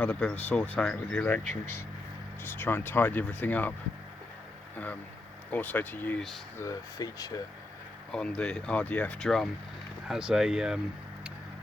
had a bit of a sort out with the electrics, just try and tidy everything up. Also to use the feature on the RDF drum has a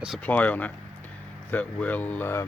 supply on it that will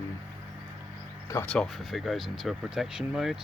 cut off if it goes into a protection mode.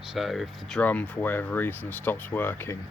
So if the drum for whatever reason stops working,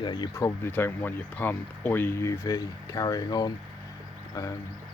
you probably don't want your pump or your UV carrying on,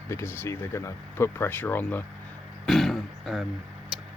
because it's either going to put pressure on the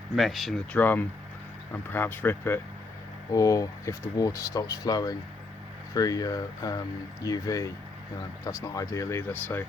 mesh in the drum and perhaps rip it, or if the water stops flowing through your UV, that's not ideal either. So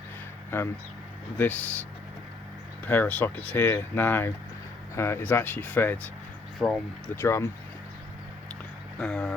this pair of sockets here now is actually fed from the drum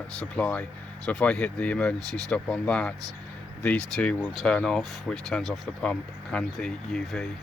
supply. So if I hit the emergency stop on that, these two will turn off, which turns off the pump and the UV.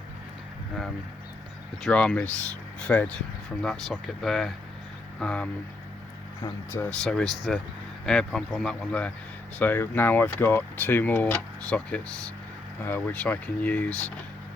The drum is fed from that socket there, and so is the air pump on that one there. So now I've got two more sockets which I can use.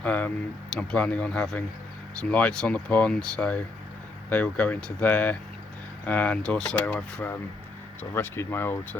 I'm planning on having some lights on the pond, so they will go into there, and also I've sort of rescued my old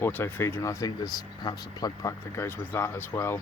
auto feeder, and I think there's perhaps a plug pack that goes with that as well,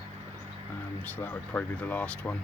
so that would probably be the last one.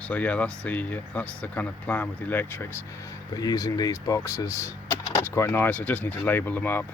So yeah, that's the kind of plan with the electrics, but using these boxes is quite nice. I just need to label them up,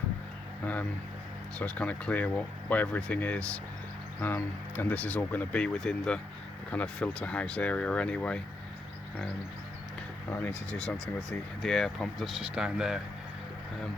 so it's kind of clear what everything is, and this is all going to be within the kind of filter house area anyway. I need to do something with the air pump that's just down there,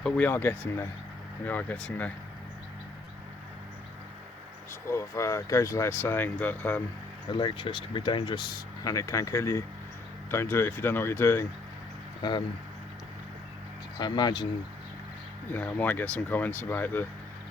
but we are getting there. Sort of goes without saying that electrics can be dangerous and it can kill you. Don't do it if you don't know what you're doing. I imagine I might get some comments about there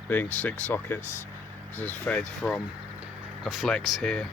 being 6 sockets. This is fed from a flex here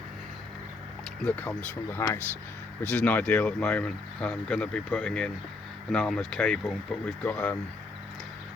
that comes from the house, which isn't ideal at the moment. I'm going to be putting in an armoured cable, but we've got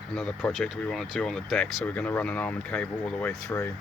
another project we want to do on the deck, so we're going to run an armoured cable all the way through,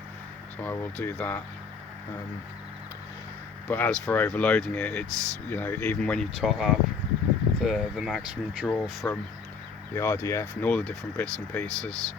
so I will do that. But as for overloading it, it's even when you top up the maximum draw from the RDF and all the different bits and pieces,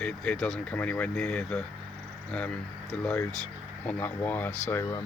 it doesn't come anywhere near the load on that wire. So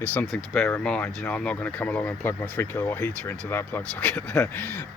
it's something to bear in mind. I'm not going to come along and plug my 3 kilowatt heater into that plug socket there,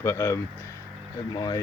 but my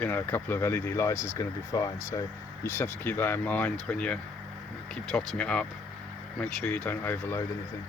a couple of LED lights is going to be fine. So you just have to keep that in mind when you keep totting it up. Make sure you don't overload anything.